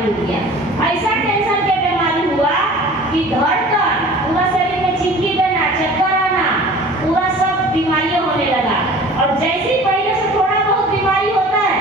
बीमारी हो गया। ऐसा टेंशन के बीमारी हुआ कि धड़कन, पूरा शरीर में चिपकी देना, चक्कर आना, पूरा सब बीमारियां होने लगा। और जैसे पहले से थोड़ा बहुत बीमारी होता है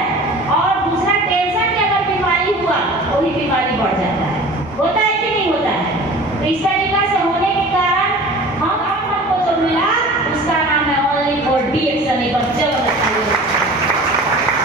और दूसरा टेंशन की अगर बीमारी हुआ वही बीमारी बढ़ जाता है। होता है कि नहीं होता है? तो इस तरीका से होने के कारण हमको जो मिला उसका नाम है ओनली फॉर डिएक्शन। एक बच्चा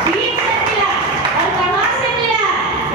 डिएक्शन मिला। और कहाँ से मिला?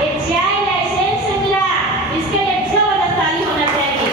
एक चाइल्ड लाइसेंस से मिला। इसके लिए जबरदस्त ताली होना चाहिए।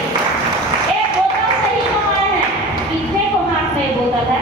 एक बोतल से ही कमाए हैं। कितने को हाथ में बोतल है?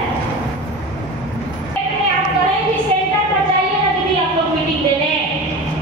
आप कहीं भी सेंटर पर जाइए ना दीदी, आप लोग मीटिंग देने,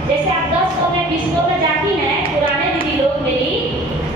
जैसे आप 10 को में 20 को में जाती हैं पुराने दीदी लोग मेरी,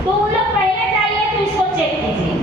तो उन लोग पहले जाइए तो इसको चेक कीजिए,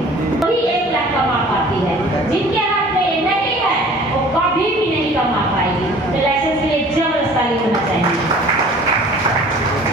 वही 1 लाख कमा पाती है। जिनके हाथ में ये नहीं है वो कभी भी नहीं कमा पाएगी। तो लाइसेंस के लिए जबरदस्त ताली होना चाहिए।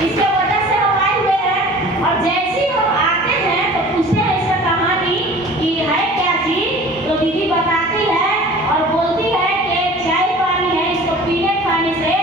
इसके वजह से हम आए हुए हैं और जैसे ही हम आते हैं तो पूछते हैं इसका कहानी कि है क्या चीज, तो दीदी बताती है और बोलती है कि चाय पानी है, इसको पीने खाने से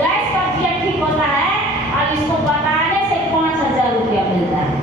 गैस कब्जियत ठीक होता है और इसको बताने से 5,000 रुपया मिलता है।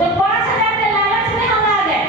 तो 5,000 के लालच में हम आ गए।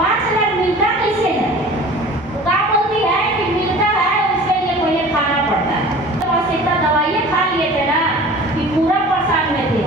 5,000 मिलता कैसे है? तो क्या बोलती है कि मिलता है, उसके लिए पहले खाना पड़ता है। तो बस इतना दवाइयाँ खा लिए थे ना कि पूरा परेशान में थे।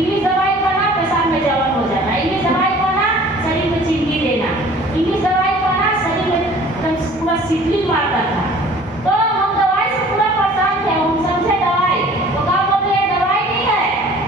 इंग्लिश दवाई खाना, पेशाब में जलन हो जाना, इंग्लिश दवाई खाना, शरीर में चिमटी देना, इंग्लिश दवाई खाना, शरीर में पूरा सिकली मारता था। तो हम दवाई से पूरा परेशान थे। हम समझे दवाई, तो क्या बोलते हैं दवाई नहीं है,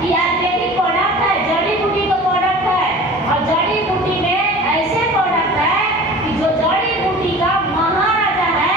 ये आयुर्वेदिक प्रोडक्ट है, जड़ी बूटी का प्रोडक्ट है। और जड़ी बूटी में ऐसे प्रोडक्ट है कि जो जड़ी बूटी का महाराजा है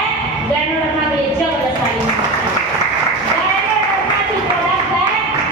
गैनोडर्मा के जबरदस्त गैनोडर्मा की प्रोडक्ट है।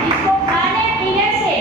इसको खाने पीने से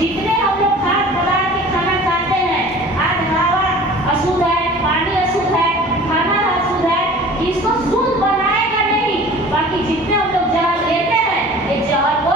जितने हम लोग खाद्य पदार्थ के खाना खाते हैं, आज हवा अशुद्ध है, पानी अशुद्ध है, खाना अशुद्ध है, इसको शुद्ध बनाएगा नहीं। बाकी जितने हम लोग जहर लेते हैं, ये जहर को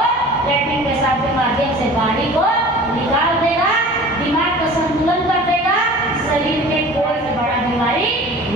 लैट्रिन पेशाब के माध्यम से बॉडी को निकाल देगा, दिमाग का संतुलन कर देगा, शरीर में कोई से बड़ा बीमारी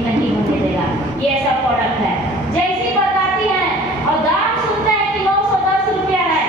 नहीं होने देगा। ये ऐसा प्रोडक्ट है। जैसी बताती है और दाम सुनते हैं कि 910 रुपया है,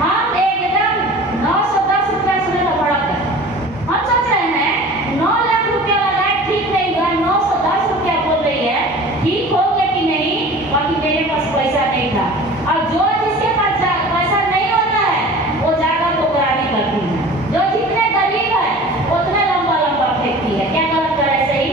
हम एकदम 910 रुपया सुने तो बड़ा है। हम सोच रहे हैं 9 लाख रुपया लगाए ठीक नहीं हुआ, 910 रुपया बोल रही है, ठीक हो गया कि नहीं? बाकी मेरे पास पैसा नहीं था। और जो जिसके पास पैसा नहीं होता है वो जाकर ठुकरानी करती है। जो जितने गरीब है उतने लंबा लंबा फेंकती है। क्या गलत करे? सही।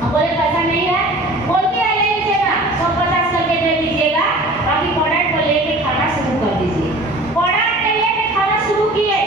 हम बोले पैसा नहीं है, बोल के ले लीजिएगा, 150 करके दे दीजिएगा, बाकी प्रोडक्ट को लेके खाना शुरू कर दीजिए। प्रोडक्ट लेके खाना शुरू किए,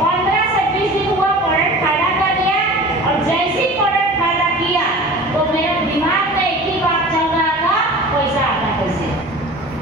15 से 20 दिन हुआ, प्रोडक्ट फायदा कर दिया। और जैसे ही प्रोडक्ट फायदा किया तो मेरे दिमाग में एक ही बात चल रहा था, पैसा आता कैसे?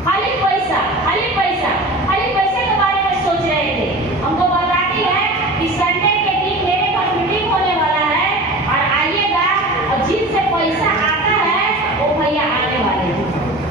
खाली पैसा, खाली पैसा, खाली पैसे के बारे में सोच रहे थे। हमको बताती है कि संडे के दिन मेरे घर मीटिंग होने वाला है और आइएगा, और जिनसे पैसा आता है वो भैया आने वाले हैं।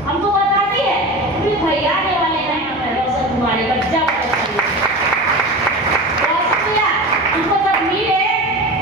हमको बताती है कि भैया आने वाले हैं, रोशन तुम्हारे बच्चा हमको जब मिले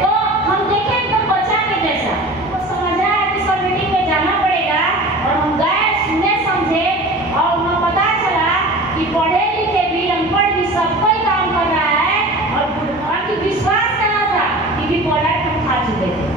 तो हम देखे एकदम बच्चा के जैसा। तो समझ रहा है कि सब मीटिंग में जाना पड़ेगा, और हम गए, सुने, समझे, और हमें पता चला कि पढ़े लिखे भी, अनपढ़ भी, सब कोई काम कर रहा है। और बाकी विश्वास करना था कि प्रोडक्ट हम खा चुके थे।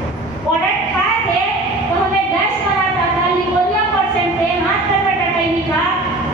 प्रोडक्ट खाए थे तो हमें गैस बनाता था, लिकोरिया परसेंट थे, हाथ पे टटाई था,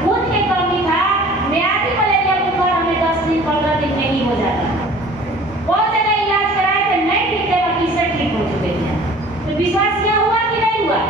खून की कमी था, म्यादी मलेरिया बुखार हमें 10 दिन 15 दिन में ही हो जाता था। बहुत जगह इलाज कराए थे, नहीं ठीक थे, बाकी से ठीक हो चुके थे। तो विश्वास क्या हुआ कि नहीं हुआ?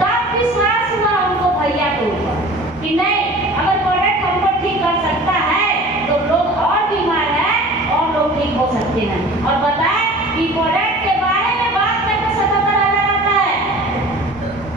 तब विश्वास हुआ हमको भैया के ऊपर कि नहीं, अगर प्रोडक्ट हमको ठीक कर सकता है तो लोग और बीमार है और लोग ठीक हो सकते हैं। और बताए कि प्रोडक्ट के बारे में बात करके 77,000 आता है।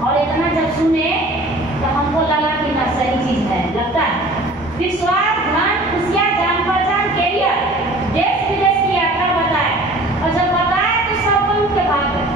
और इतना जब सुने तो हमको लगा कि ना सही चीज है, लगता है। विश्वास, धन, खुशियां, जान पहचान, कैरियर, देश विदेश की यात्रा बताए, और जब बताए तो सब कोई उठ के भाग गए।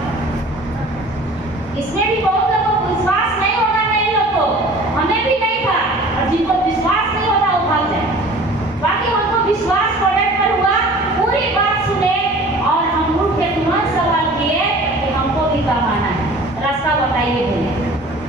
इसमें भी बहुत लोगों को विश्वास नहीं होगा, नहीं लोग को, हमें भी नहीं था, और जिनको विश्वास नहीं होता वो भाग जाए। बाकी हमको विश्वास प्रोडक्ट पर हुआ, पूरी बात सुने, और हम उठ के तुरंत सवाल किए कि हमको भी कमाना है, रास्ता बताइए बोले।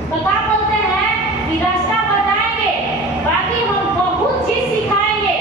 तो क्या बोलते हैं कि रास्ता बताएंगे, बाकी हम बहुत चीज सिखाएंगे,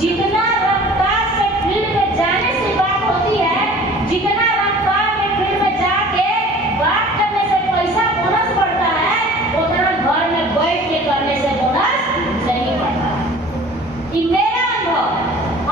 जितना रफ्तार से फील्ड में जाने से बात होती है, जितना रफ्तार में फील्ड में जाके बात करने से पैसा बोनस बढ़ता है, उतना घर में बैठ के करने से बोनस नहीं बढ़ता। ये मेरा अनुभव,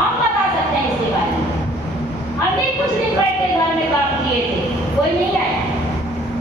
हम बता सकते हैं इसके बारे में। हम भी कुछ दिन बैठ के घर में काम किए थे, कोई नहीं आया,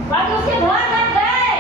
बाकी उसके घर तक गए,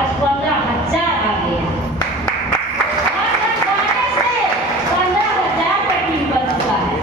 आज 15,000 आ गया।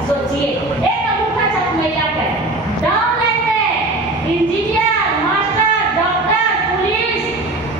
सोचिए, एक अंगूठा छाप महिला का डाउन लाइन में engineer, master, doctor, police,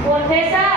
professor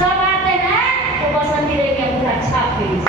सब आते हैं तो बसंती देवी अंगूठा छाप के लिए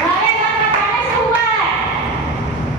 घरे घर खाने से हुआ है,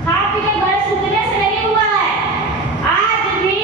खा पी के घर सूखने से नहीं हुआ है। आज भी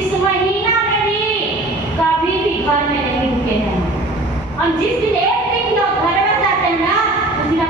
इस महीना में भी कभी भी घर में नहीं रुके हैं हम। जिस दिन एक दिन घर में जाते हैं ना,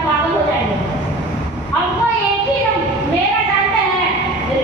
पागल हो जाएंगे। हमको एक ही मेरा जानते हैं,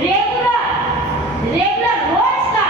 रेगुलर रोज का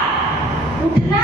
उठना,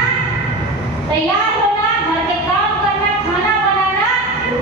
तैयार होना, घर के काम करना, खाना बनाना,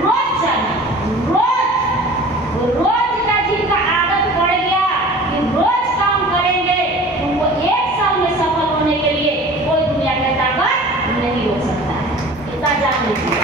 रोज जाना, रोज का जिनका आदत पड़ गया कि रोज काम करेंगे, उनको एक साल में सफल होने के लिए कोई दुनिया की ताकत नहीं रोक सकता है। इतना जान लीजिए।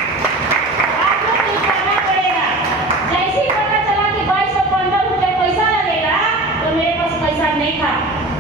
नहीं था,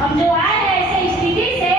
हम जो आए हैं ऐसे स्थिति से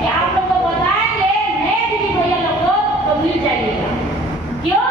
कि आप लोग को बताएंगे, नए दीदी भैया लोग को तो मिल जाइएगा। क्यों?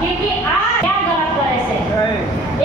क्योंकि आज क्या गलत करे से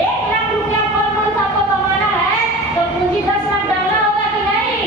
1 लाख रुपया पर मंथ आपको कमाना है तो पूंजी 10 लाख डालना होगा कि नहीं?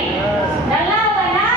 डालना होगा ना,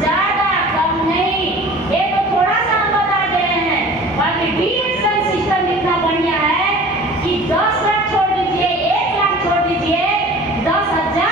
ज्यादा कम नहीं। ये तो थोड़ा सा हम बता दे रहे हैं, बाकी डीएक्शन सिस्टम इतना बढ़िया है कि 10 लाख छोड़ दीजिए, 1 लाख छोड़ दीजिए, 10,000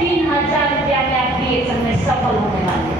3,000 रुपया में आप डीएक्शन में सफल होने वाले।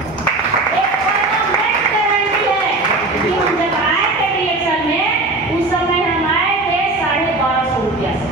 एक परमानेंट गारंटी है कि हम जब आए थे डीएक्शन में, उस समय हम आए थे 1250 रुपया से।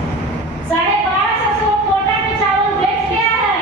1250 कोटा के चावल बेच गया है।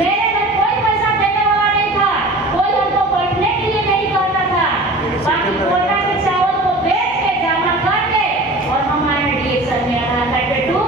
मेरे घर कोई पैसा देने वाला नहीं था, कोई हमको बैठने के लिए नहीं कहता था, बाकी कोटा के चावल को बेच के जमा करके और हम आए डीएक्शन में। आधार कार्ड पे टू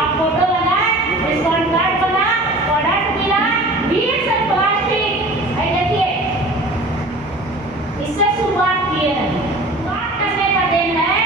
आप फोटो लगाए, डिस्काउंट कार्ड बना, प्रोडक्ट मिला, डीएक्शन प्लास्टिक। देखिए, इससे शुरुआत किए हैं, बात करने का दिन है।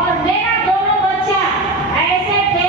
और मेरा दोनों बच्चा ऐसे थे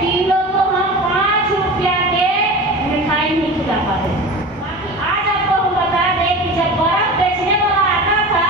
कि इन लोग को हम 5 रुपया के मिठाई नहीं खिला पाते। बाकी आज आपको हम बता दें कि जब बर्फ बेचने वाला आता था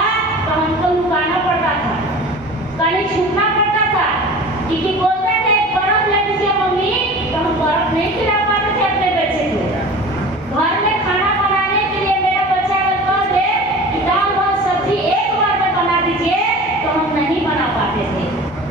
तो हमको रुकाना पड़ता था, कहीं छूटना पड़ता था, क्योंकि बोलते थे बर्फ ले लीजिए मम्मी, तो हम बर्फ नहीं खिला पाते थे अपने बच्चे को। घर में खाना बनाने के लिए मेरा बच्चा अगर कह दे कि दाल भात सब्जी एक बार में बना दीजिए तो हम नहीं बना पाते थे।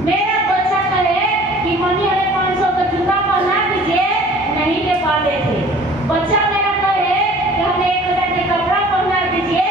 मेरा बच्चा कहे कि मम्मी हमें 500 का जूता पहना दीजिए, नहीं दे पाते थे। बच्चा मेरा कहे कि हमें 1,000 के कपड़ा पहना दीजिए,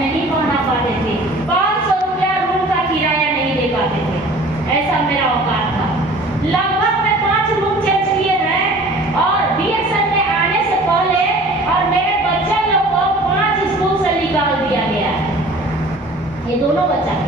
नहीं पहना पाते थे। 500 रुपया रूम का किराया नहीं दे पाते थे। ऐसा मेरा औकात था। लगभग मैं 5 रूम चेंज किए हैं और डीएक्शन में आने से पहले और मेरे बच्चे लोग को 5 स्कूल से निकाल दिया गया। ये दोनों बच्चा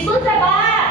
स्कूल से बाहर,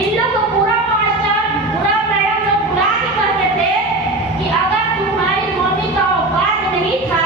इन लोग को पूरा मास्टर, पूरा मैडम लोग बुला के कहते थे कि अगर तुम्हारी मम्मी का औकात नहीं था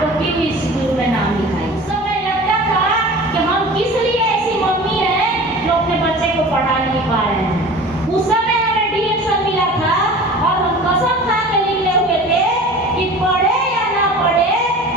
तो क्यों स्कूल में नाम लिखाई। समय लगता था कि हम किस लिए ऐसी मम्मी है जो अपने बच्चे को पढ़ा नहीं पा रहे हैं। उस समय हमें डीएक्शन मिला था और हम कसम खा के निकले हुए थे कि पढ़े या ना पढ़े,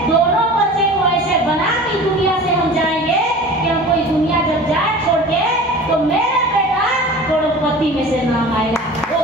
दोनों बच्चे को ऐसे बना के दुनिया से हम जाएंगे कि हम कोई दुनिया जब जाए छोड़ के तो मेरा बेटा करोड़पति में से नाम आएगा। वो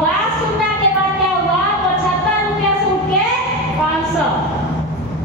बात सुनने के बाद क्या हुआ, 75 रुपया से उठ के 500,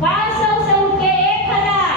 500 से उठ के 1,000,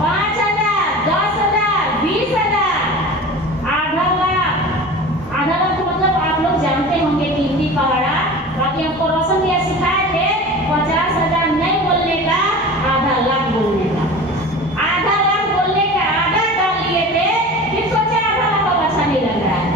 5,000, 10,000, 20,000, आधा लाख तो मतलब आप लोग जानते होंगे कीमती पहाड़ा। बाकी हमको रोशन भैया सिखाए थे 50,000 नहीं बोलने का, आधा लाख बोलने का। आधा लाख बोलने का आधा डाल लिए थे, फिर सोचे आधा लाख अब अच्छा नहीं लग रहा है,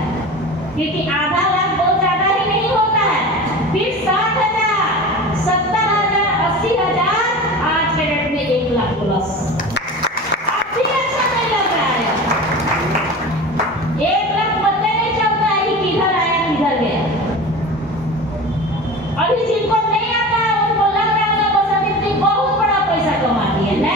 क्योंकि आधा लाख बहुत ज्यादा ही नहीं होता है। फिर 60,000, 70,000, 80,000, आज के डेट में 1 लाख प्लस।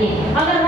चाहिए। अगर